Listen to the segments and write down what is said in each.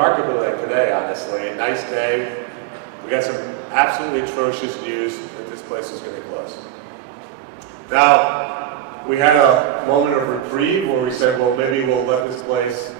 remarkably like today, honestly. A nice day. We got some absolutely atrocious news that this place is going to close. Now, we had a moment of reprieve where we said, well, maybe we'll let this place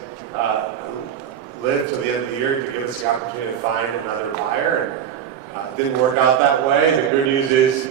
live till the end of the year to give us the opportunity to find another buyer. And it didn't work out that way. The good news is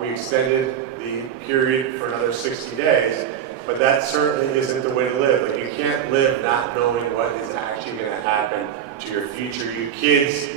we extended the period for another 60 days, but that certainly isn't the way to live. Like, you can't live not knowing what is actually going to happen to your future. Your kids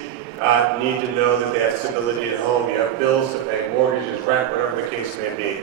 need to know that they have stability at home. You have bills to pay, mortgages, rent, whatever the case may be.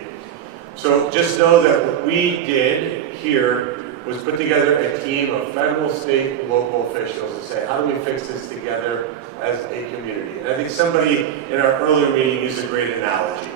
So just know that what we did here was put together a team of federal, state, and local officials to say, how do we fix this together as a community? And I think somebody in our earlier meeting used a great analogy.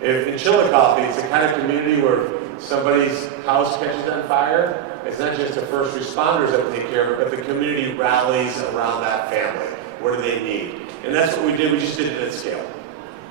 If in Chillicothe, it's the kind of community where somebody's house catches on fire, it's not just the first responders that take care of it, but the community rallies around that family. What do they need? And that's what we did. We just did it at scale.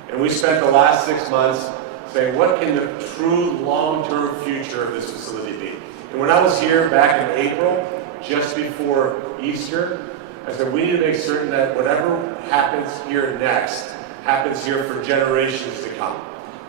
And we spent the last 6 months saying, what can the true long-term future of this facility be? And when I was here back in April, just before Easter, I said, we need to make certain that whatever happens here next happens here for generations to come.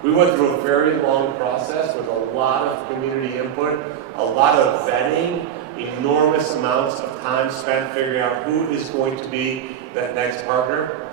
We went through a very long process with a lot of community input, a lot of vetting, enormous amounts of time spent figuring out who is going to be that next partner.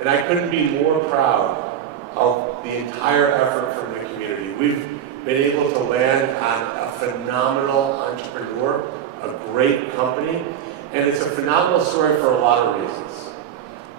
And I couldn't be more proud of the entire effort from the community. We've been able to land on a phenomenal entrepreneur, a great company, and it's a phenomenal story for a lot of reasons.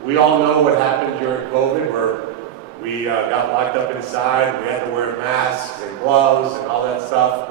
We all know what happened during COVID, where we got locked up inside, we had to wear masks and gloves and all that stuff.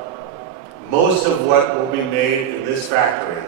Most of what will be made in this factory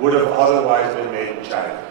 would have otherwise been made in China.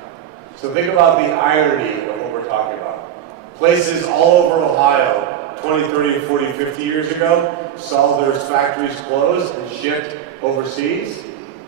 So think about the irony of what we're talking about. Places all over Ohio 20, 30, 40, 50 years ago saw their factories closed and shipped overseas,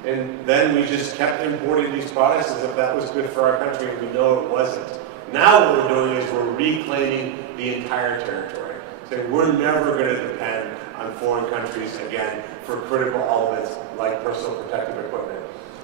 and then we just kept importing these products as if that was good for our country, and we know it wasn't. Now what we're doing is we're reclaiming the entire territory. So we're never going to depend on foreign countries again for critical elements like personal protective equipment.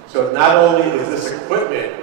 So not only is this equipment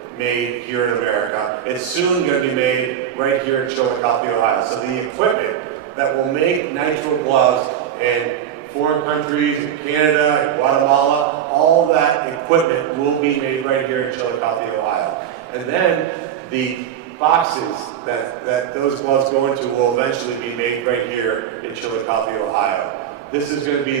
made here in America, it's soon going to be made right here in Chillicothe, Ohio. So the equipment that will make nitrile gloves in foreign countries, in Canada, in Guatemala, all that equipment will be made right here in Chillicothe, Ohio. And then the boxes that those gloves go into will eventually be made right here in Chillicothe, Ohio. This is going to be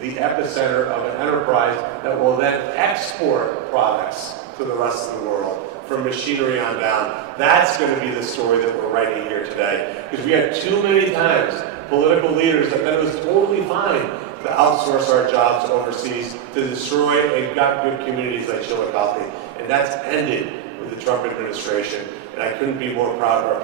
the epicenter of an enterprise that will then export products to the rest of the world, from machinery on down. That's going to be the story that we're writing here today. Because we had too many times political leaders that it was totally fine to outsource our jobs overseas to destroy and got good communities like Chillicothe. And that's ended with the Trump administration. And I couldn't be more proud of our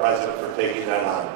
president for taking that on.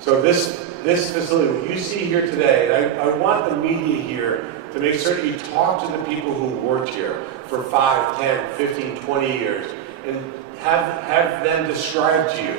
So this facility, what you see here today, I want the media here to make certain you talk to the people who worked here for 5, 10, 15, 20 years, and have them describe to you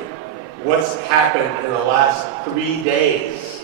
what's happened in the last 3 days,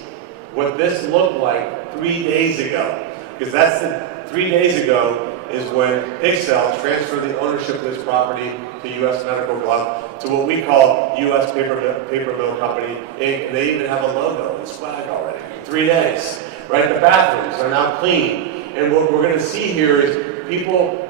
what this looked like 3 days ago. Because that's 3 days ago is when Pixelle transferred the ownership of this property to U.S. Medical Glove to what we call U.S. Paper Mill Company, Inc., and they even have a logo and swag already. 3 days, right? The bathrooms are now clean. And what we're going to see here is people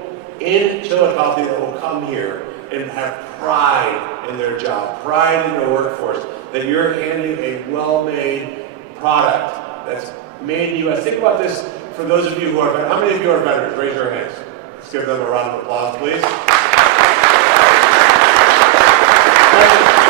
in Chillicothe that will come here and have pride in their job, pride in their workforce, that you're handing a well-made product that's made in the U.S. Think about this for those of you who are, how many of you are veterans? Raise your hands. Let's give them a round of applause, please.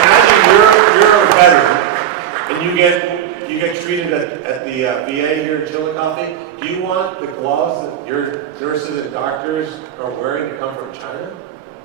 Imagine you're a veteran and you get treated at the VA here in Chillicothe. Do you want the gloves that your nurses and doctors are wearing to come from China?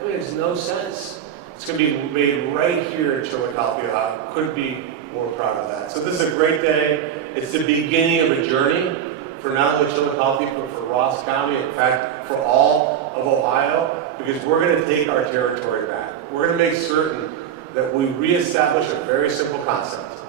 I mean, it makes no sense. It's going to be made right here in Chillicothe. I couldn't be more proud of that. So this is a great day. It's the beginning of a journey for not only Chillicothe, but for Ross County, in fact, for all of Ohio, because we're going to take our territory back. We're going to make certain that we reestablish a very simple concept,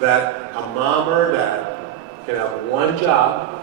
that a mom or a dad can have one job,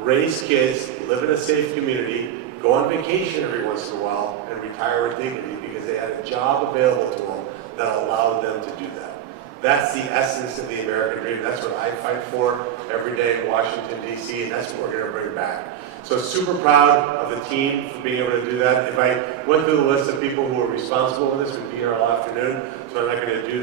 raise kids, live in a safe community, go on vacation every once in a while, and retire. retire with dignity because they had a job available to them that allowed them to do that. That's the essence of the American dream. That's what I fight for every day in Washington, D.C., and that's what we're going to bring back. So super proud of the team for being able to do that. If I went through the list of people who are responsible for this, we'd be here all afternoon, so I'm not going to do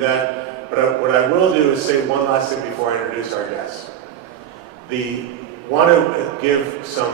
that. But what I will do is say one last thing before I introduce our guests. Want to give some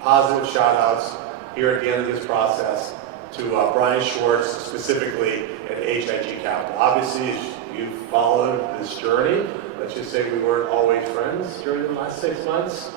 positive shout-outs here at the end of this process to Brian Schwartz, specifically at HIG Capital. Obviously, as you've followed this journey, let's just say we weren't always friends during the last 6 months,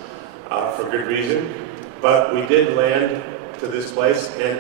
for good reason. But we did land to this place, and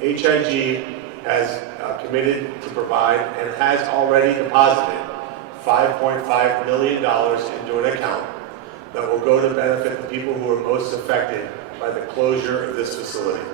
HIG has committed to provide and has already deposited $5.5 million into an account that will go to benefit the people who are most affected by the closure of this facility.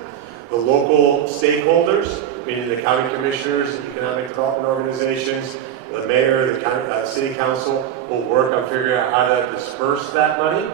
The local stakeholders, meaning the county commissioners, the economic development organizations, the mayor, the county, city council will work on figuring out how to disperse that money.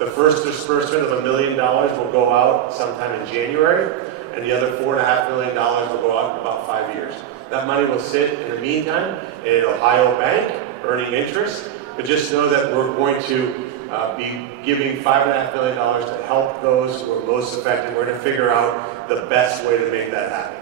The first disbursement of $1 million will go out sometime in January, and the other $4.5 million will go out in about 5 years. That money will sit in the meantime in an Ohio bank, earning interest, but just know that we're going to be giving $5.5 million to help those who are most affected. We're going to figure out the best way to make that happen.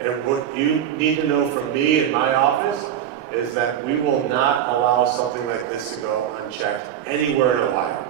And what you need to know from me in my office is that we will not allow something like this to go unchecked anywhere in Ohio.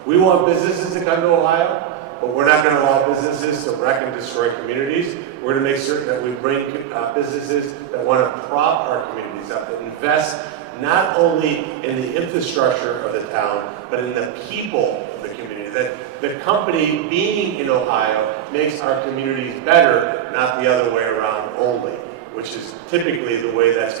We want businesses to come to Ohio, but we're not going to allow businesses to wreck and destroy communities. We're going to make certain that we bring businesses that want to prop our communities up, that invest not only in the infrastructure of the town, but in the people of the community. That the company being in Ohio makes our communities better, not the other way around only, which is typically the way that's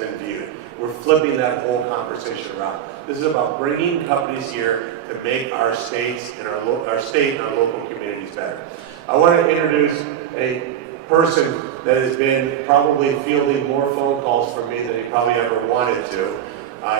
been viewed. We're flipping that whole conversation around. This is about bringing companies here to make our states and our state and our local communities better. I want to introduce a person that has been probably fielding more phone calls from me than he probably ever wanted to.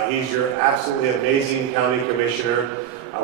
He's your absolutely amazing county commissioner.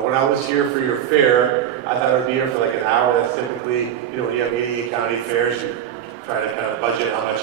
When I was here for your fair, I thought I would be here for like an hour. That's typically, when you have 88 county fairs, you try to kind of budget how much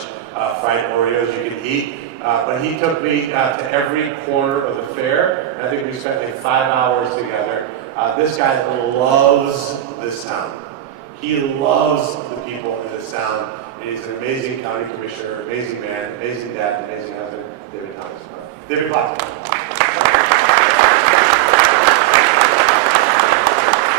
fried Oreos you can eat. But he took me to every corner of the fair, and I think we spent like 5 hours together. This guy loves this town. He loves the people in this town, and he's an amazing county commissioner, amazing man, amazing dad, amazing husband, David Thomas. David Clark.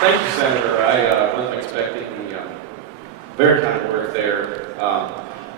Thank you, Senator. I wasn't expecting the very kind words there.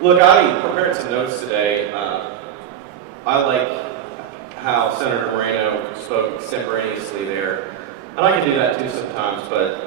Look, I prepared some notes today. I like how Senator Moreno spoke extemporaneously there. And I can do that too sometimes, but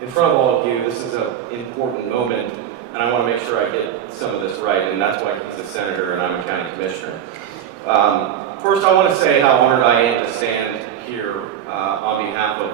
in front of all of you, this is an important moment, and I want to make sure I get some of this right, and that's why he's a senator and I'm a county commissioner. First, I want to say how honored I am to stand here on behalf of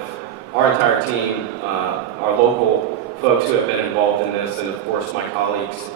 our entire team, our local folks who have been involved in this, and of course my colleagues,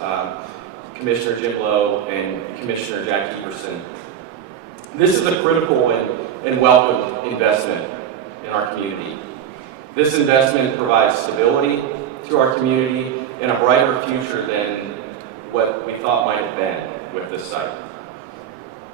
Commissioner Jim Lowe and Commissioner Jack Everson. This is a critical and welcome investment in our community. This investment provides stability to our community and a brighter future than what we thought might have been with this site.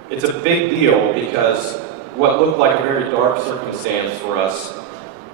It's a big deal because what looked like a very dark circumstance for us,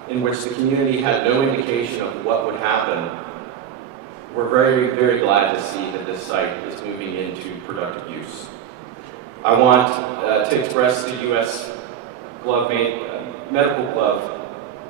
in which the community had no indication of what would happen, we're very, very glad to see that this site is moving into productive use. I want to express to U.S. Medical Glove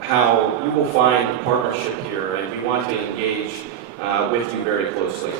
how you will find a partnership here, and we want to engage with you very closely.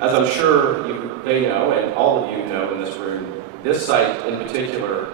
As I'm sure they know, and all of you know in this room, this site in particular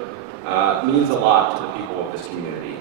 means a lot to the people of this community.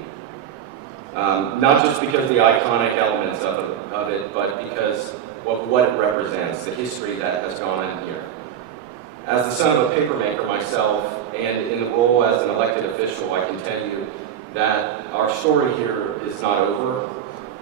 Not just because of the iconic elements of it, but because of what it represents, the history that has gone in here. As the son of a papermaker myself, and in the role as an elected official, I can tell you that our story here is not over,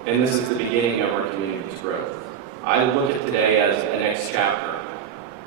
and this is the beginning of our community's growth. I look at today as the next chapter,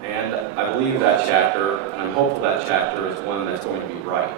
and I believe that chapter, and I'm hopeful that chapter is one that's going to be bright.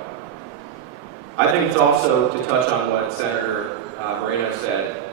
I think it's also, to touch on what Senator Moreno said,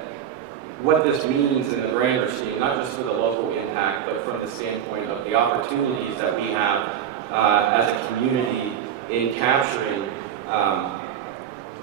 what this means in the grander scheme, not just for the local impact, but from the standpoint of the opportunities that we have as a community in capturing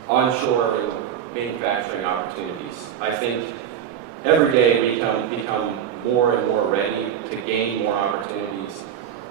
onshoring manufacturing opportunities. I think every day we become more and more ready to gain more opportunities.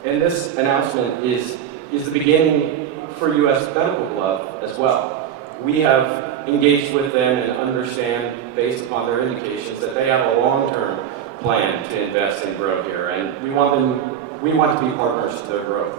And this announcement is the beginning for U.S. Medical Glove as well. We have engaged with them and understand, based upon their indications, that they have a long-term plan to invest and grow here, and we want to be partners to their growth.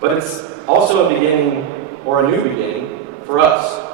But it's also a beginning, or a new beginning, for us.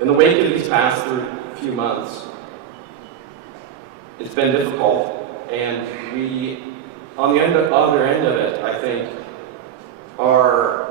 In the wake of these past few months, it's been difficult, and we, on the other end of it, I think, are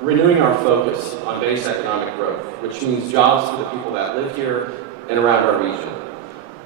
renewing our focus on base economic growth, which means jobs for the people that live here and around our region,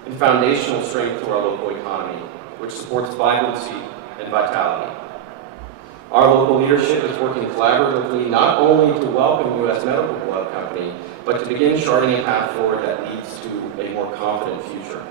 and foundational strength to our local economy, which supports vibrancy and vitality. Our local leadership is working collaboratively not only to welcome U.S. Medical Glove Company, but to begin charting a path forward that leads to a more confident future.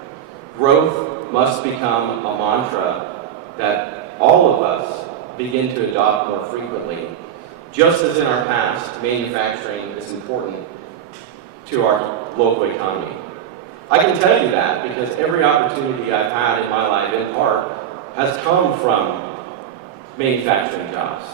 Growth must become a mantra that all of us begin to adopt more frequently. Just as in our past, manufacturing is important to our local economy. I can tell you that because every opportunity I've had in my life, in part, has come from manufacturing jobs.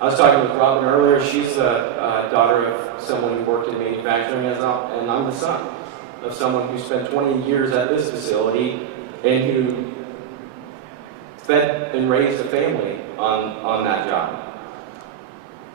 I was talking with Robin earlier. She's a daughter of someone who worked in manufacturing, and I'm the son of someone who spent 20 years at this facility and who fed and raised a family on that job.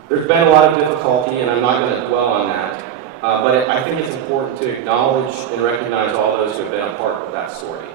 There's been a lot of difficulty, and I'm not going to dwell on that, but I think it's important to acknowledge and recognize all those who have been a part of that story.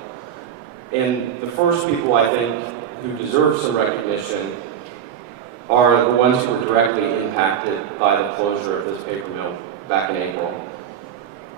And the first people, I think, who deserve some recognition are the ones who were directly impacted by the closure of this paper mill back in April.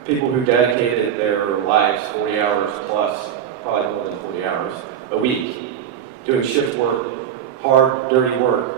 People who dedicated their lives 40 hours plus, probably more than 40 hours, a week, doing shift work, hard, dirty work.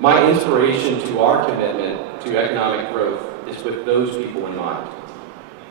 My inspiration to our commitment to economic growth is with those people in mind.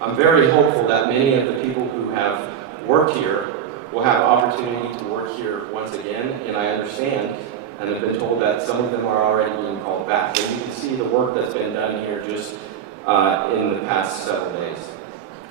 I'm very hopeful that many of the people who have worked here will have opportunity to work here once again, and I understand and have been told that some of them are already being called back. And you can see the work that's been done here just in the past several days.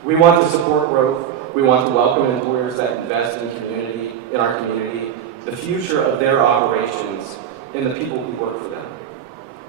We want to support growth. We want to welcome employers that invest in our community, the future of their operations, and the people who work for them.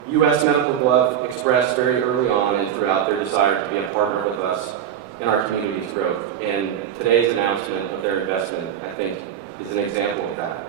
U.S. Medical Glove expressed very early on and throughout their desire to be a partner with us in our community's growth. And today's announcement of their investment, I think, is an example of that.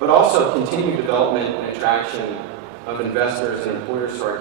But also continued development and attraction of investors and employers to our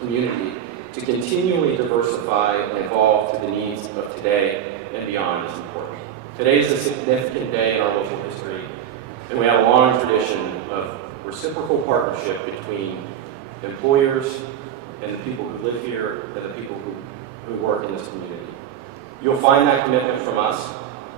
community to continually diversify and evolve to the needs of today and beyond is important. Today is a significant day in our local history, and we have a long tradition of reciprocal partnership between employers and the people who live here and the people who work in this community. You'll find that commitment from us,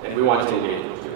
and we want to engage with you.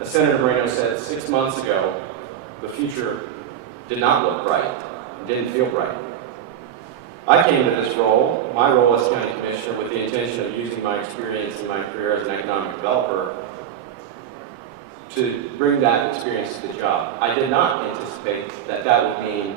As Senator Moreno said 6 months ago, the future did not look bright, it didn't feel bright. I came to this role, my role as county commissioner, with the intention of using my experience in my career as an economic developer to bring that experience to the job. I did not anticipate that that would mean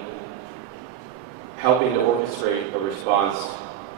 helping to orchestrate a response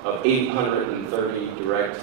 of 830 direct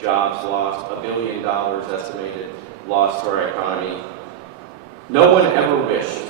jobs lost, $1 billion estimated loss to our economy. No one ever wished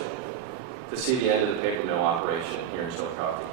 to see the end of the paper mill operation here in Chillicothe.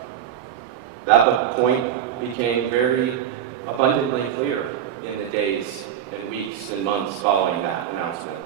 That point became very abundantly clear in the days and weeks and months following that announcement.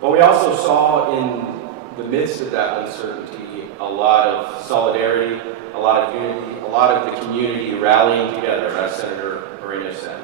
But we also saw in the midst of that uncertainty a lot of solidarity, a lot of unity, a lot of the community rallying together, as Senator Moreno said.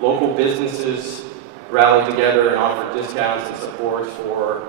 Local businesses rallied together and offered discounts and support for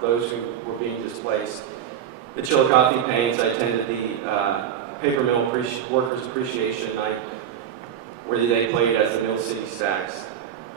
those who were being displaced. The Chillicothe Paints, I attended the Paper Mill Workers Appreciation Night, where they played as the Mill City Stacks.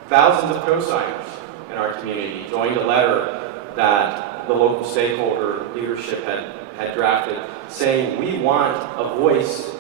Thousands of co-signers in our community joined a letter that the local stakeholder leadership had drafted saying, we want a voice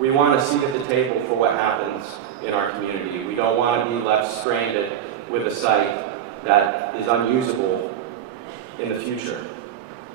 We want a seat at the table for what happens in our community. We don't want to be left stranded with a site that is unusable in the future.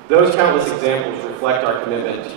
Those countless examples reflect our commitment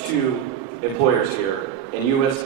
to employers here, and U.S.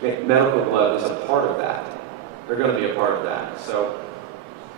Medical Glove is a part of that. They're going to be a part of that. So,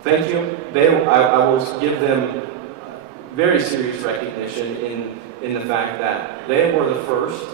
thank you. I will give them very serious recognition in the fact that they were the first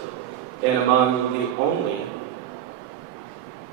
and among the only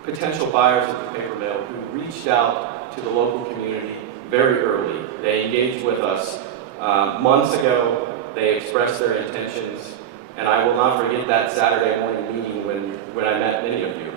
potential buyers of the paper mill who reached out to the local community very early. They engaged with us months ago. They expressed their intentions, and I will not forget that Saturday morning meeting when I met many of you.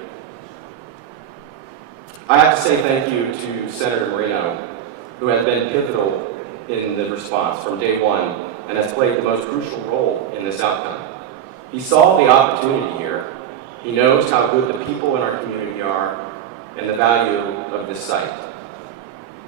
I have to say thank you to Senator Moreno, who has been pivotal in the response from day one and has played the most crucial role in this outcome. He saw the opportunity here. He knows how good the people in our community are and the value of this site.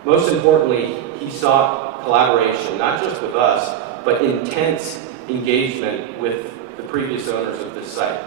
Most importantly, he sought collaboration, not just with us, but intense engagement with the previous owners of this site,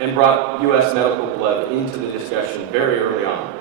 and brought U.S. Medical Glove into the discussion very early on.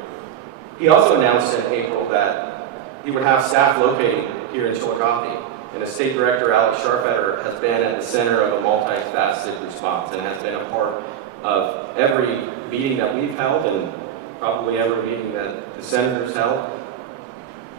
He also announced in April that he would have staff located here in Chillicothe, and as State Director Alex Sharfetter has been at the center of a multifaceted response and has been a part of every meeting that we've held and probably every meeting that the senators held.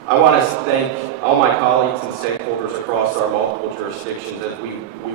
I want to thank all my colleagues and stakeholders across our multiple jurisdictions as we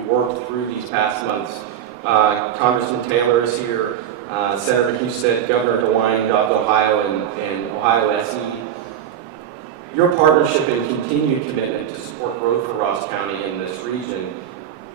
worked through these past months. Congressman Taylor is here, Senator Husted, Governor DeWine of Ohio, and Ohio SE. Your partnership and continued commitment to support growth for Ross County in this region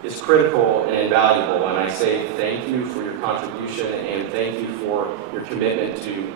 is critical and invaluable, and I say thank you for your contribution and thank you for your commitment to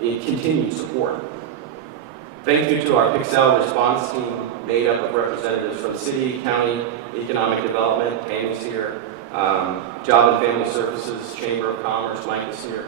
continued support. Thank you to our Pixelle response team made up of representatives from city, county, economic development, Tammy's here, Job and Family Services, Chamber of Commerce, Mike is here,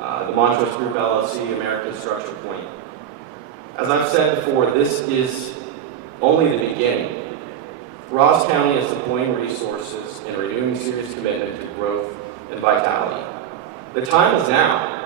the Montrose Group LLC, American Structure Point. As I've said before, this is only the beginning. Ross County is deploying resources and renewing serious commitment to growth and vitality. The time is now,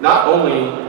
not only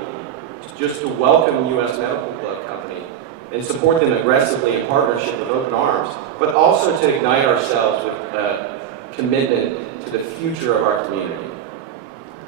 just to welcome U.S. Medical Glove Company and support them aggressively in partnership with Open Arms, but also to ignite ourselves with a commitment to the future of our community.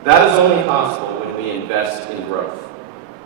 That is only possible when we invest in growth,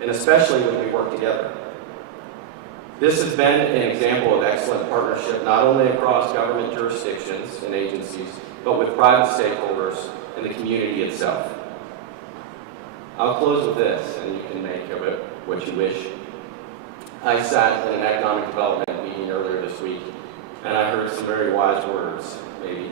and especially when we work together. This has been an example of excellent partnership, not only across government jurisdictions and agencies, but with private stakeholders and the community itself. I'll close with this, and you can make of it what you wish. I sat in an economic development meeting earlier this week, and I heard some very wise words, maybe.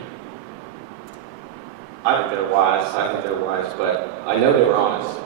I think they're wise, but I know they were honest.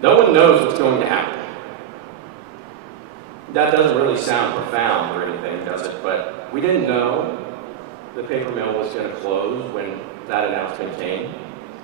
No one knows what's going to happen. That doesn't really sound profound or anything, does it? But we didn't know the paper mill was going to close when that announcement came.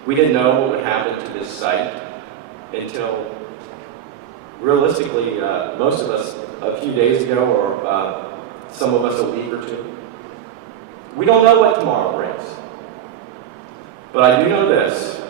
We didn't know what would happen to this site until, realistically, most of us a few days ago, or some of us a week or two. We don't know what tomorrow brings. But I do know this.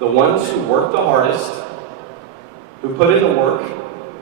The ones who work the hardest, who put in the work,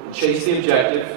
and chase the objective,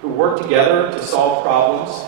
who work together to solve problems,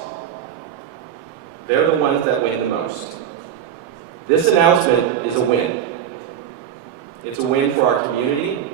they're the ones that win the most. This announcement is a win. It's a win for our community.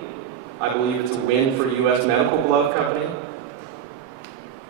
I believe it's a win for U.S. Medical Glove Company.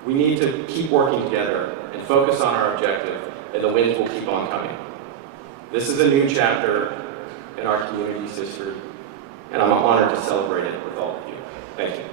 We need to keep working together and focus on our objective, and the wins will keep on coming. This is a new chapter in our community's history, and I'm honored to celebrate it with all of you. Thank you.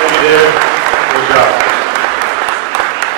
Thank you, David. Good job.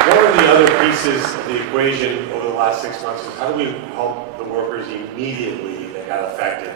One of the other pieces of the equation over the last 6 months is how do we help the workers immediately that got affected?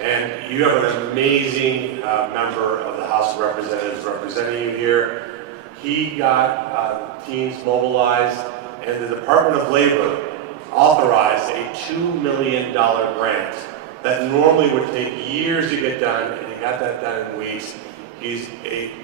And you have an amazing member of the House of Representatives representing you here. He got teams mobilized, and the Department of Labor authorized a $2 million grant that normally would take years to get done, and he got that done in weeks. He's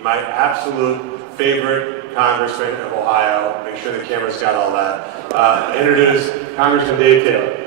my absolute favorite congressman of Ohio. Make sure the camera's got all that. Introduce Congressman Dave Taylor.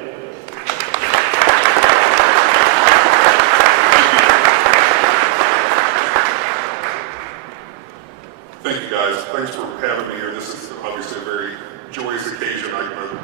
Thank you guys. Thanks for having me here. This is obviously a very joyous occasion. I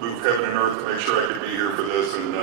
moved heaven and earth to make sure I could be here for this, and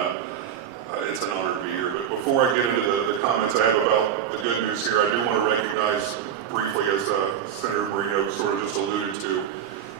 it's an honor to be here. But before I get into the comments I have about the good news here, I do want to recognize briefly, as Senator Moreno sort of just alluded to,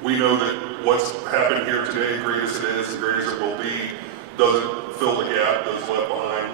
we know that what's happened here today, great as it is and great as it will be, doesn't fill the gap that's left behind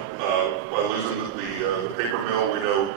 by losing the paper mill. We know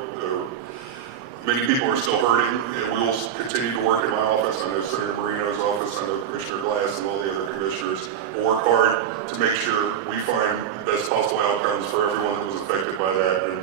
many people are still hurting, and we will continue to work in my office. I know Senator Moreno's office, I know Commissioner Glass and all the other commissioners will work hard to make sure we find the best possible outcomes for everyone that was affected by that, and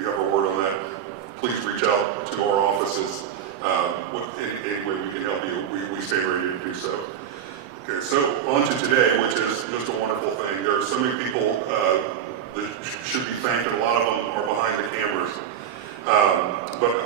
you have a word on that. Please reach out to our offices any way we can help you. We stay ready to do so. Okay, so on to today, which is just a wonderful thing. There are so many people that should be thanked, and a lot of them are behind the cameras. But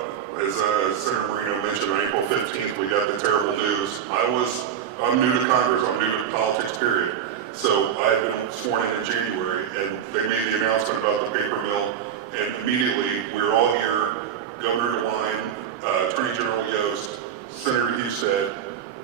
as Senator Moreno mentioned, on April 15th, we got the terrible news. I'm new to Congress, I'm new to politics, period. So I had been sworn in January, and they made the announcement about the paper mill, and immediately we were all here. Governor DeWine, Attorney General Yost, Senator Husted,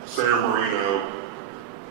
Senator Moreno,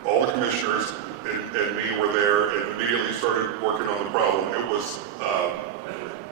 all the commissioners and me were there, and immediately started working on the problem. It was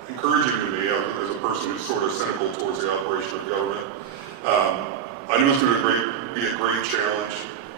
encouraging to me as a person who's sort of cynical towards the operation of government. I knew it was going to be a great challenge,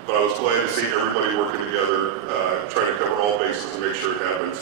but I was glad to see everybody working together, trying to cover all bases to make sure it happened.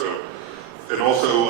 And also,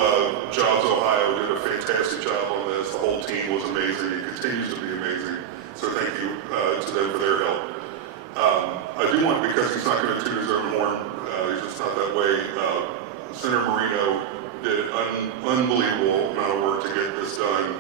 Jobs Ohio did a fantastic job on this. The whole team was amazing. It continues to be amazing. So thank you to them for their help. I do want, because he's not going to toot his own horn, he's just not that way. Senator Moreno did an unbelievable amount of work to get this done.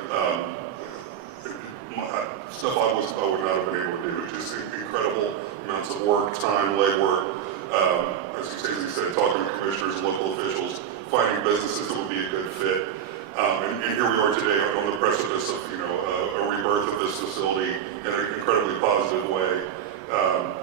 Stuff I would not have been able to do. Just incredible amounts of work, time, legwork. As he said, talking to commissioners and local officials, finding businesses that would be a good fit. And here we are today on the precipice of a rebirth of this facility in an incredibly positive way.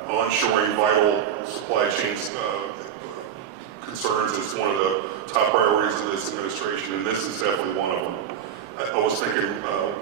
Onshoring vital supply chains concerns is one of the top priorities of this administration, and this is definitely one of them. I was thinking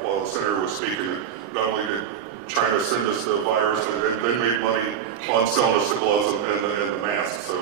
while the senator was speaking, not only did China send us the virus, and they made money on selling us the gloves and the masks, so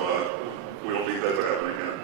we don't need that to happen again.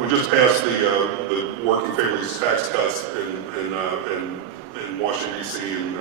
We just passed the working families tax cuts in Washington, D.C., and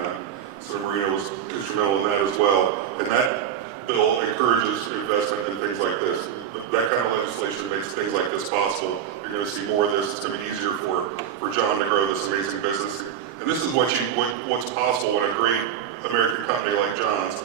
Senator Moreno was instrumental in that as well. And that bill encourages investment in things like this. That kind of legislation makes things like this possible. You're going to see more of this. It's going to be easier for John to grow this amazing business. And this is what's possible when a great American company like John's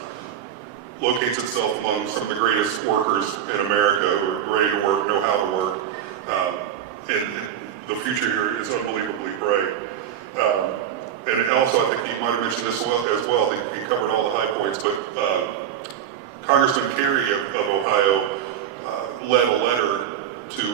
locates itself among some of the greatest workers in America who are ready to work, know how to work. And the future here is unbelievably bright. And also, I think he might have mentioned this as well. He covered all the high points, but Congressman Kerry of Ohio led a letter to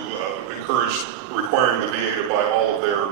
encourage requiring the VA to buy all of their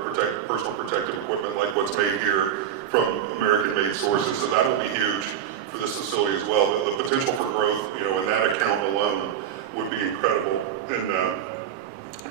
personal protective equipment, like what's made here, from American-made sources. So that will be huge for this facility as well. The potential for growth, in that account alone would be incredible. And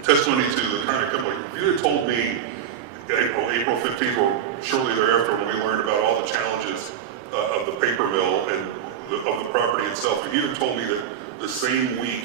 testimony to the kind of company, if you had told me April 15th or shortly thereafter when we learned about all the challenges of the paper mill and of the property itself, if you had told me that the same week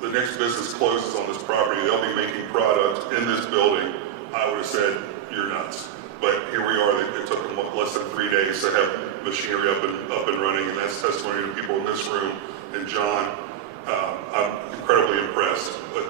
the next business closes on this property, they'll be making product in this building, I would have said, you're nuts. But here we are. It took them less than 3 days to have machinery up and running, and that's testimony to people in this room. And John, I'm incredibly impressed. But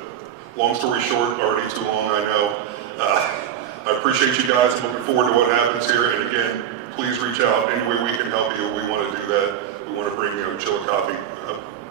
long story short, already too long, I know. I appreciate you guys. I'm looking forward to what happens here. And again, please reach out any way we can help you. We want to do that. We want to bring Chillicothe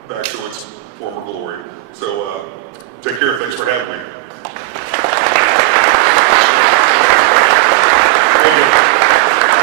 back to its former glory. So take care. Thanks for having me.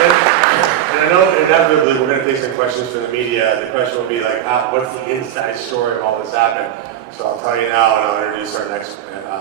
And I know, and inevitably, we're going to take some questions from the media. The question will be like, what's the inside story of all this happened? So I'll tell you now, and I'll introduce our next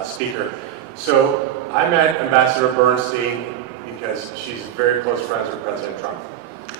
speaker. So I met Ambassador Bernstein because she's very close friends with President Trump.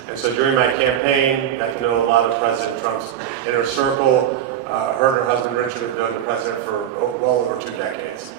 And so during my campaign, got to know a lot of President Trump's inner circle. Her and her husband Richard have known the president for well over 2 decades.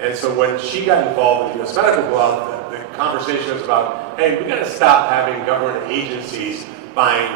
And so when she got involved with the U.S. Medical Glove, the conversation was about, hey, we got to stop having government agencies buying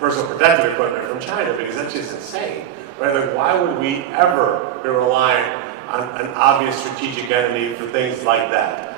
personal protective equipment from China because that's just insane. Right? Like, why would we ever be relying on an obvious strategic enemy for things like that?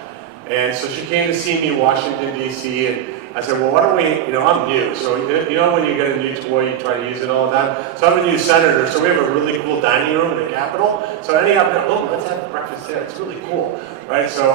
And so she came to see me in Washington, D.C., and I said, well, why don't we, I'm new, so you know when you get a new toy, you try to use it all the time? So I'm a new senator, so we have a really cool dining room in the Capitol. So anyhow, let's have breakfast there. It's really cool, right? So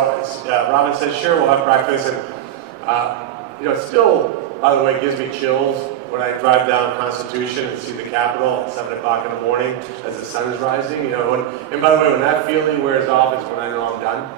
Robin said, sure, we'll have breakfast. And, it still, by the way, gives me chills when I drive down Constitution and see the Capitol at 7 o'clock in the morning as the sun is rising. And by the way, when that feeling wears off is when I know I'm done.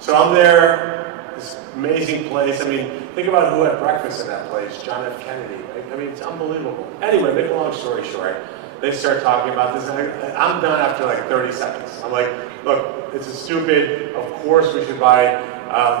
So I'm there, this amazing place. I mean, think about who had breakfast in that place, John F. Kennedy, right? I mean, it's unbelievable. Anyway, make a long story short, they start talking about this, and I'm done after like 30 seconds. I'm like, look, this is stupid. Of course we should buy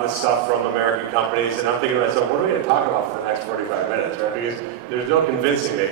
this stuff from American companies. And I'm thinking to myself, what are we going to talk about for the next 45 minutes, right? Because there's no convincing me.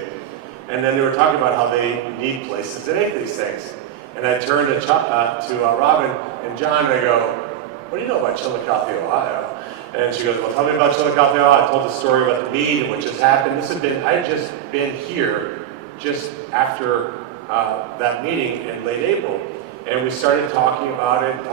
And then they were talking about how they need places to make these things. And I turned to Robin and John, and I go, what do you know about Chillicothe, Ohio? And she goes, well, tell me about Chillicothe, Ohio. I told the story about the meet and what just happened. I had just been here just after that meeting in late April. And we started talking about it, and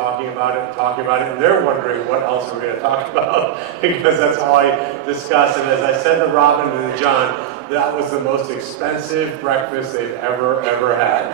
they're wondering what else are we going to talk about, because that's all I discuss. And as I said to Robin and to John, that was the most expensive breakfast they've ever had.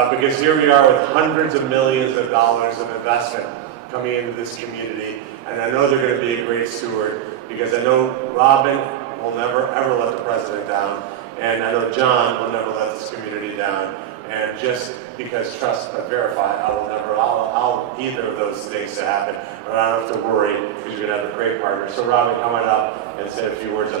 Because here we are with hundreds of millions of dollars of investment coming into this community, and I know they're going to be a great steward, because I know Robin will never ever let the president down, and I know John will never let this community down. And just because trust but verify, I will never allow either of those things to happen, or I don't have to worry, because you're going to have a great partner. So Robin, come on up and say a few words on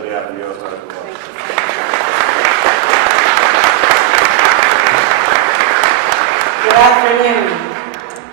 behalf of the U.S. Medical Board. Good afternoon.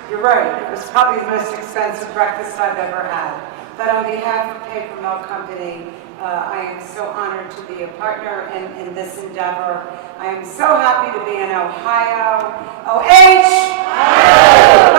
You're right, it was probably the most expensive breakfast I've ever had. But on behalf of Paper Mill Company, I am so honored to be a partner in this endeavor. I am so happy to be in Ohio. OH!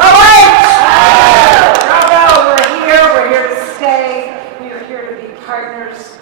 OH! Bravo! We're here to stay. We are here to be partners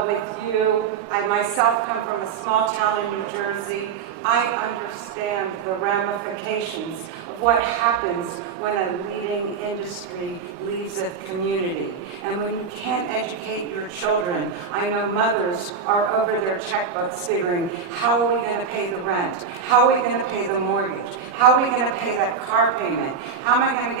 with you. I myself come from a small town in New Jersey. I understand the ramifications of what happens when a leading industry leaves a community. And when you can't educate your children, I know mothers are over their checkbooks figuring, how are we going to pay the rent? How are we going to pay the mortgage? How are we going to pay that car payment? How am I going to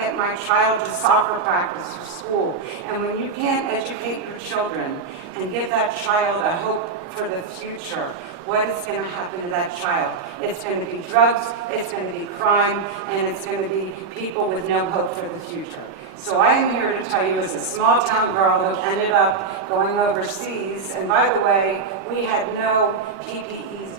get my child to soccer practice or school? And when you can't educate your children and give that child a hope for the future, what is going to happen to that child? It's going to be drugs, it's going to be crime, and it's going to be people with no hope for the future. So I am here to tell you, as a small town girl who ended up going overseas, and by the way, we had no PPEs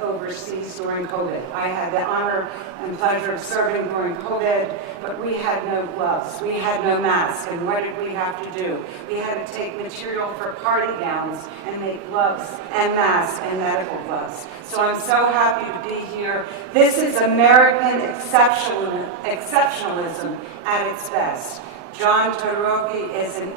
overseas during COVID. I had the honor and pleasure of serving during COVID, but we had no gloves, we had no masks, and what did we have to do? We had to take material for party gowns and make gloves and masks and medical gloves. So I'm so happy to be here. This is American exceptionalism at its best. John Todoroki is an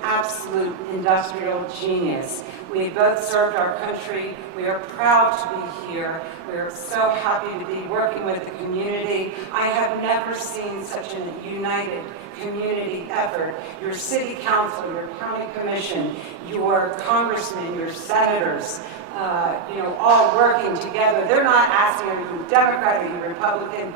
absolute industrial genius. We both served our country. We are proud to be here. We are so happy to be working with the community. I have never seen such a united community effort. Your city council, your county commission, your congressmen, your senators, all working together. They're not asking, are you Democrat, are you Republican?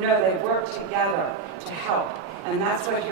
No, they work together to help. And that's what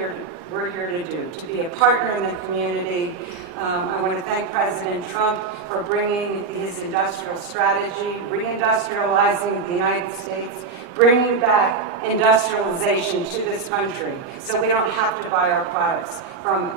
we're here to do, to be a partner in the community. I want to thank President Trump for bringing his industrial strategy, reindustrializing the United States, bringing back industrialization to this country so we don't have to buy our products from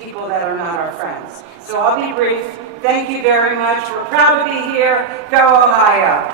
people that are not our friends. So I'll be brief. Thank you very much. We're proud to be here. Go Ohio.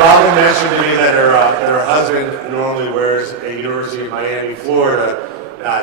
Robin mentioned to me that her husband normally wears a University of Miami, Florida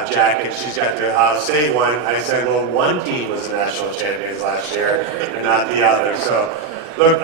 jacket. She's got the state one. I said, well, one team was the national champions last year and not the other. So, look,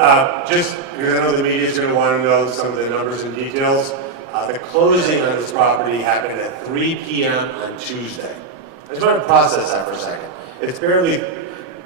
just because I know the media is going to want to know some of the numbers and details, the closing on this property happened at 3 p.m. on Tuesday. I just want to process that for a second. It's barely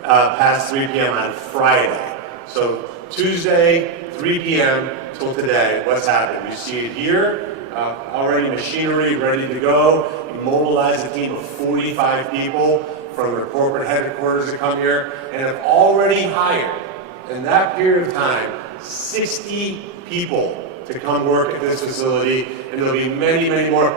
past 3 p.m. on Friday. So Tuesday, 3 p.m. till today, what's happened? You see it here, already machinery ready to go. You mobilize a team of 45 people from the corporate headquarters to come here and have already hired, in that period of time, 60 people to come work at this facility, and there'll be many, many more.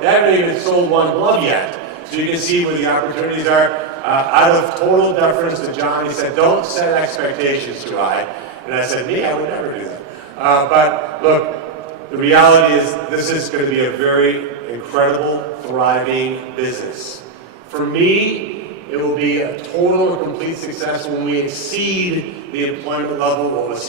They haven't even sold one glove yet. So you can see where the opportunities are. Out of total deference to John, he said, don't set expectations too high. And I said, me, I would never do that. But look, the reality is this is going to be a very incredible, thriving business. For me, it will be a total and complete success when we exceed the employment level what was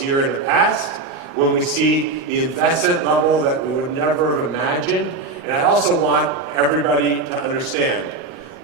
here in the past, when we see the investment level that we would never have imagined. And I also want everybody to understand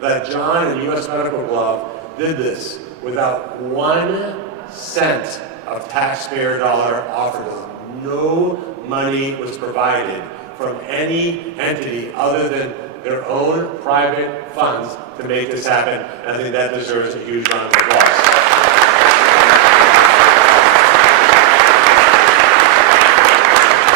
that John and U.S. Medical Glove did this without 1 cent of taxpayer dollar offered to them. No money was provided from any entity other than their own private funds to make this happen. And I think that deserves a huge round of applause.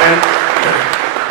And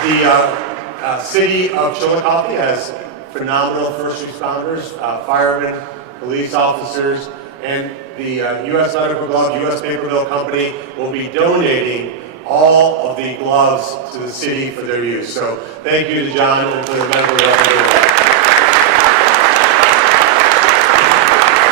the city of Chillicothe has phenomenal first responders, firemen, police officers, and the U.S. Medical Glove, U.S. Paper Mill Company will be donating all of the gloves to the city for their use. So thank you to John and to the member of the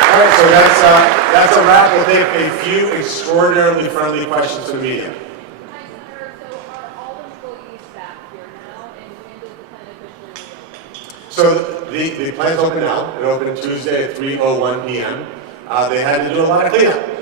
All right, so that's a wrap. We'll take a few extraordinarily friendly questions from the media. Hi, Senator. So are all employees back here now, and when does the plant officially reopen? So the plant's open now. It opened Tuesday at 3:01 p.m. They had to do a lot of cleanup.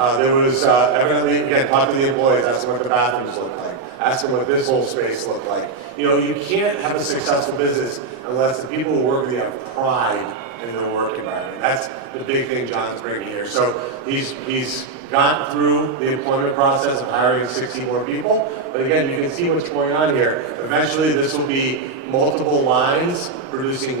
There was evidently, again, talk to the employees, ask them what the bathrooms look like, ask them what this whole space looked like. You know, you can't have a successful business unless the people who work there have pride in their work environment. That's the big thing John's bringing here. So he's gone through the employment process of hiring 60 more people. But again, you can see what's going on here. Eventually, this will be multiple lines producing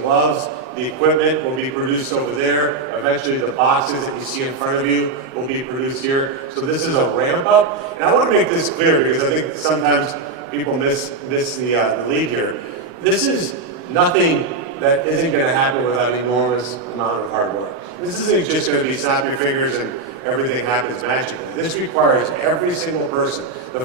gloves. The equipment will be produced over there. Eventually, the boxes that you see in front of you will be produced here. So this is a ramp up. And I want to make this clear because I think sometimes people miss the lead here. This is nothing that isn't going to happen without an enormous amount of hard work. This isn't just going to be snap your fingers and everything happens magically. This requires every single person, the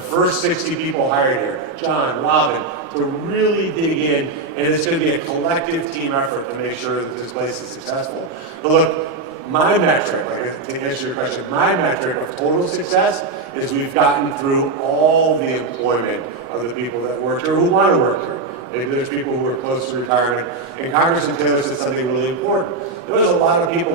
first 60 people hired here, John, Robin, to really dig in, and it's going to be a collective team effort to make sure that this place is successful. But look, my metric, like to answer your question, my metric of total success is we've gotten through all the employment of the people that work here who want to work here. Maybe there's people who are close to retirement. And Congressman Taylor said something really important. There was a lot of people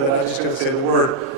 that, I'm just going to say the word,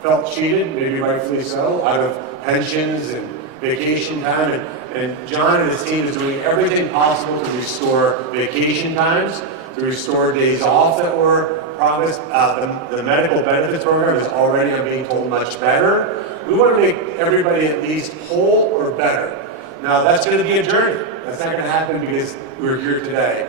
felt cheated, maybe rightfully so, out of pensions and vacation time. And John and his team is doing everything possible to restore vacation times, to restore days off that were promised. The medical benefits program is already, I'm being told, much better. We want to make everybody at least whole or better. Now, that's going to be a journey. That's not going to happen because we're here today.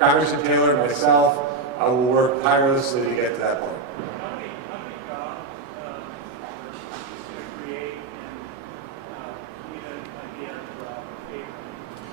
Congressman Taylor and myself will work tirelessly to get to that point. How many jobs is going to create and even again paper?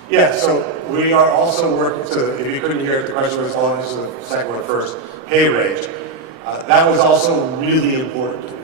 Yeah, so we are also working, so if you couldn't hear it, the question was, I'll answer the second one first, pay raise. That was also really important to me.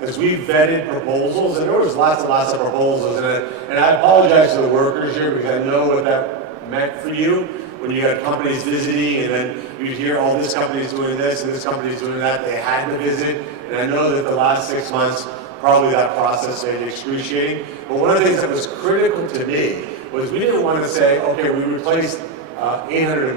As we vetted proposals, and there was lots and lots of proposals, and I apologize to the workers here because I know what that meant for you when you had companies visiting, and then you'd hear, oh, this company's doing this, and this company's doing that. They had to visit, and I know that the last 6 months, probably that process made it excruciating. But one of the things that was critical to me was we didn't want to say, okay, we replaced 800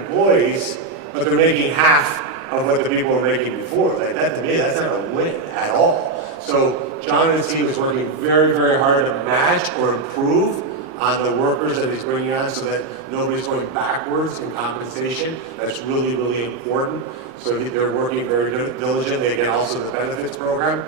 employees, but they're making half of what the people were making before. Like that, to me, that's not a win at all. So John and his team is working very, very hard to match or improve on the workers that he's bringing on so that nobody's going backwards in compensation. That's really, really important. So they're working very diligently. Again, also the benefits program.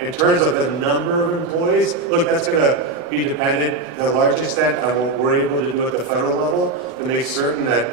In terms of the number of employees, look, that's going to be dependent to a large extent on what we're able to do at the federal level to make certain that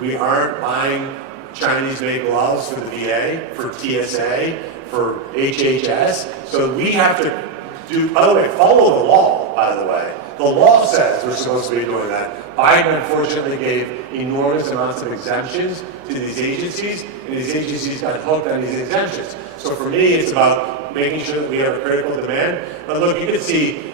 we aren't buying Chinese-made gloves for the VA, for TSA, for HHS. So we have to do, by the way, follow the law, by the way. The law says we're supposed to be doing that. Biden unfortunately gave enormous amounts of exemptions to these agencies, and these agencies got hooked on these exemptions. So for me, it's about making sure that we have a critical demand. But look, you can see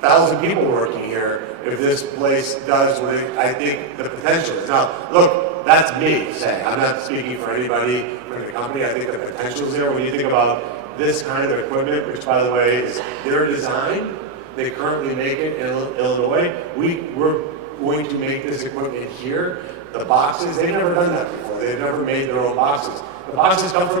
1,000 people working here if this place does what I think the potential is. Now, look, that's me saying. I'm not speaking for anybody from the company. I think the potential is there. When you think about this kind of equipment, which by the way is their design, they currently make it in Illinois. We're going to make this equipment here. The boxes, they've never done that before. They've never made their own boxes. The boxes come from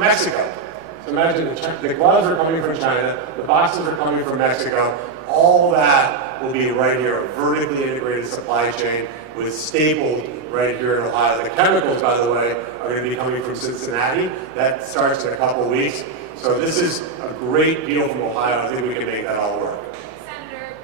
Mexico. So imagine the gloves are coming from China, the boxes are coming from Mexico. All that will be right here, a vertically integrated supply chain with stapled right here in Ohio. The chemicals, by the way, are going to be coming from Cincinnati. That starts in a couple weeks. So this is a great deal from Ohio. I think we can make that all work. Senator,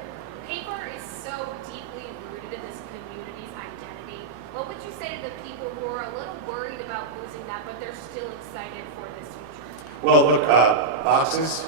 paper is so deeply rooted in this community's identity. What would you say to the people who are a little worried about losing that, but they're still excited for this future? Well, look, boxes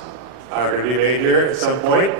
are going to be made here at some point.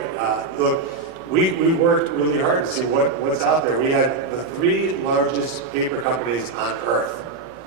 Look, we worked really hard to see what's out there. We had the 3 largest paper companies on earth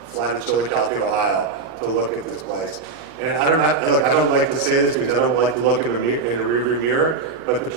fly to Chillicothe, Ohio, to look at this place. And I don't like to say this because I don't like to look in a rearview mirror, but the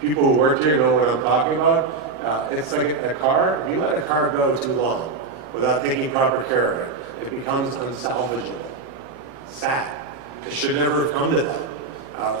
people who work here know what I'm talking about. It's like a car. If you let a car go too long without taking proper care of it, it becomes unsalvageable. Sad. It should never have come to that.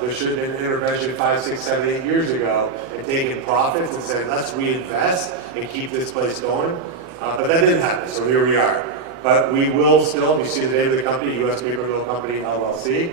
There should have been an intervention 5, 6, 7, 8 years ago and taken profits and said, let's reinvest and keep this place going. But that didn't happen, so here we are. But we will still, you see the name of the company, U.S. Paper Mill Company, LLC.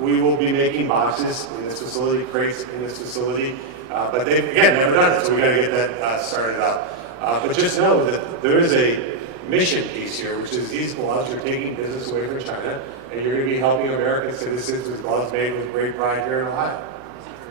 We will be making boxes in this facility, crates in this facility. But they've, again, never done it, so we got to get that started up. But just know that there is a mission piece here, which is these gloves are taking business away from China, and you're going to be helping American citizens with gloves made with great pride here in Ohio.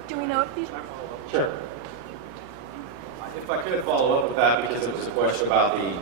Do we know if these? Sure. If I could follow up with that, because it was a question about the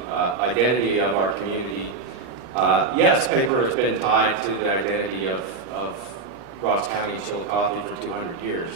identity of our community. Yes, paper has been tied to the identity of Ross County, Chillicothe for 200 years.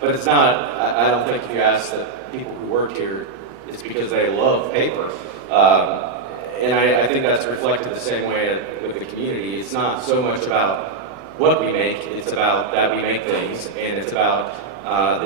But it's not, I don't think if you ask the people who work here, it's because they love paper. And I think that's reflected the same way with the community. It's not so much about what we make, it's about that we make things, and it's about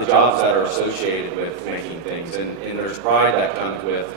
the jobs that are associated with making things. And there's pride that comes with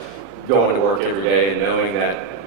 going to work every day and knowing that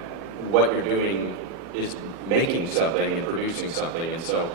what you're doing is making something and producing something. And so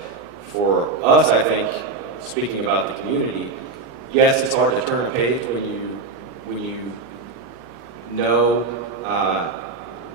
for us, I think, speaking about the community, yes, it's hard to turn a page when you know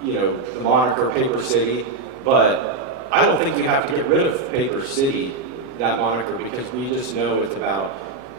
the moniker Paper City, but I don't think you have to get rid of Paper City, that moniker, because we just know it's about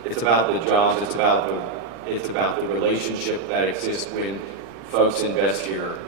the jobs, it's about the relationship that exists when folks invest here.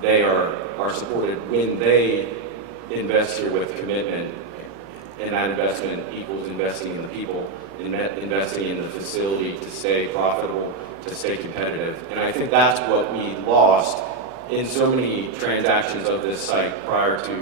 They are supported when they invest here with commitment, and that investment equals investing in the people, investing in the facility to stay profitable, to stay competitive. And I think that's what we lost in so many transactions of this site prior to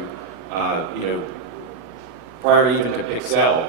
even to Pixelle.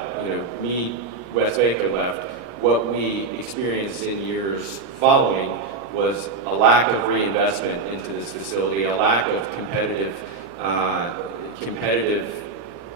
Wes Baker left. What we experienced in years following was a lack of reinvestment into this facility, a lack of competitive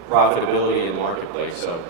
profitability in the marketplace. So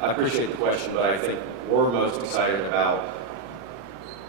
I appreciate the question, but I think we're most excited about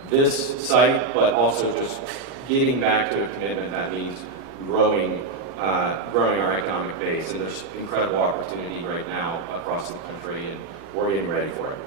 this site, but also just getting back to a commitment that means growing our economic base. And there's incredible opportunity right now across the country, and we're getting ready for it.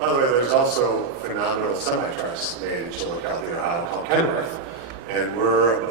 By the way, there's also phenomenal semi-trucks made in Chillicothe, Ohio, called Kenworth. And we're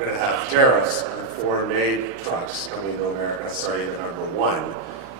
going to have tariffs on foreign-made trucks coming to America starting November 1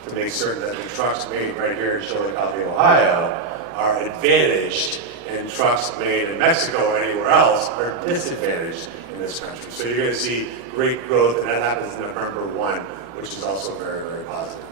to make certain that the trucks made right here in Chillicothe, Ohio are advantaged and trucks made in Mexico or anywhere else are disadvantaged in this country. So you're going to see great growth, and that happens November 1, which is also very, very positive.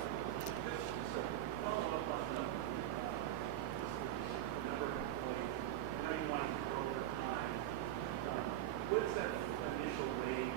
Follow up on the number of employees. I know you want to grow over time. What's that initial rate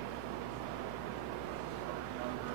number?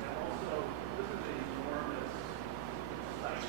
And also, this is an enormous site,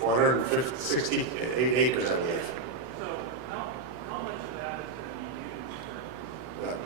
450. 468 acres, I believe. So how much of that is going to be used for? Yeah.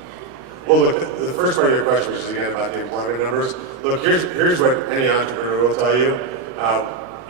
Well, look, the first part of your question, which is again about the employment numbers. Look, here's what any entrepreneur will tell you.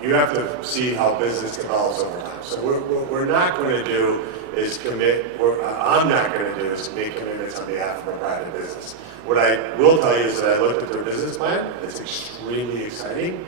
You have to see how business develops over time. So what we're not going to do is commit, I'm not going to do is make commitments on behalf of a private business. What I will tell you is that I looked at their business plan. It's extremely exciting,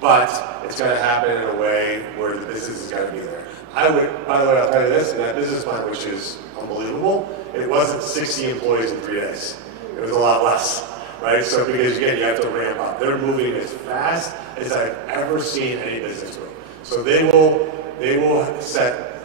but it's got to happen in a way where the business has got to be there. By the way, I'll tell you this, in that business plan, which is unbelievable, it wasn't 60 employees in 3 days. It was a lot less, right? So because again, you have to ramp up. They're moving as fast as I've ever seen any business move. So they will set,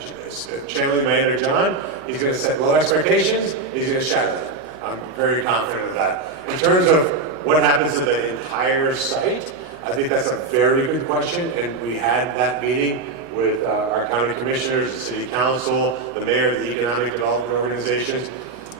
channeling my inner John, he's going to set low expectations, he's going to shatter them. I'm very confident of that. In terms of what happens to the entire site, I think that's a very good question, and we had that meeting with our county commissioners, the city council, the mayor, the economic development organizations.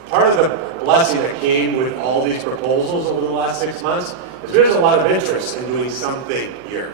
Part of the blessing that came with all these proposals over the last 6 months is there's a lot of interest in doing something here.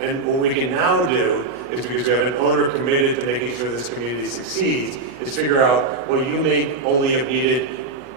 And what we can now do is, because we have an owner committed to making sure this community succeeds, is figure out, well, you may only have needed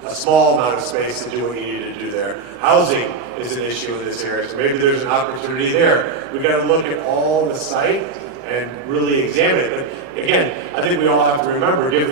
a small amount of space to do what you need to do there. Housing is an issue in this area, so maybe there's an opportunity there. We've got to look at all the site and really examine it. But again, I think we all have to remember, give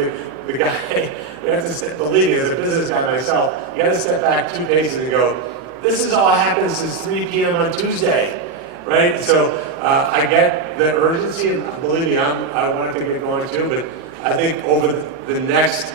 the guy, we have to believe me, as a business guy myself, you got to step back 2 paces and go, this is all happened since 3 p.m. on Tuesday, right? So I get the urgency, and believe me, I want to get going too, but I think over the next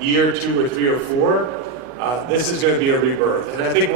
year, 2 or 3 or 4, this is going to be a rebirth. And I think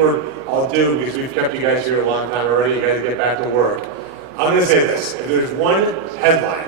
I'll do, because we've kept you guys here a long time already, you guys get back to work. I'm going to say this, if there's one headline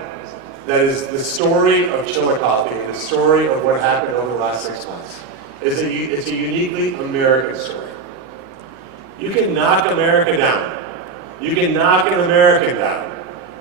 that is the story of Chillicothe, and the story of what happened over the last 6 months, it's a uniquely American story. You can knock America down. You can knock an American down,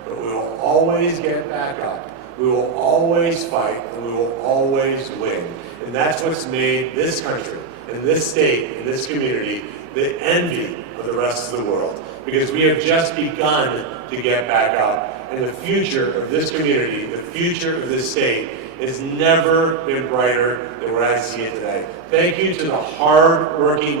but we will always get back up. We will always fight, and we will always win. And that's what's made this country, and this state, and this community, the envy of the rest of the world. Because we have just begun to get back up. And the future of this community, the future of this state, has never been brighter than what I see it today. Thank you to the hard-working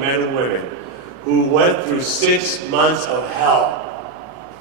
men and women who went through 6 months of hell.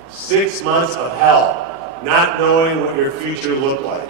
6 months of hell, not knowing what your future looked like.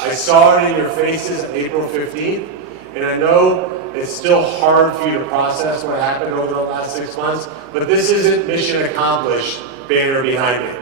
I saw it in your faces on April 15th, and I know it's still hard for you to process what happened over the last 6 months, but this isn't mission accomplished banner behind me.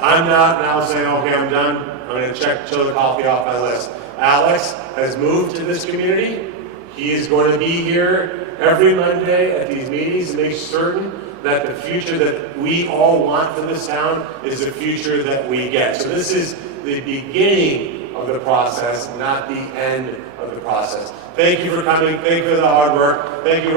I'm not now saying, okay, I'm done. I'm going to check Chillicothe off my list. Alex has moved to this community. He is going to be here every Monday at these meetings to make certain that the future that we all want for this town is the future that we get. So this is the beginning of the process, not the end of the process. Thank you for coming. Thank you for the hard work. Thank you,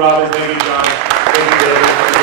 Robin. Thank you, John. Thank you, David.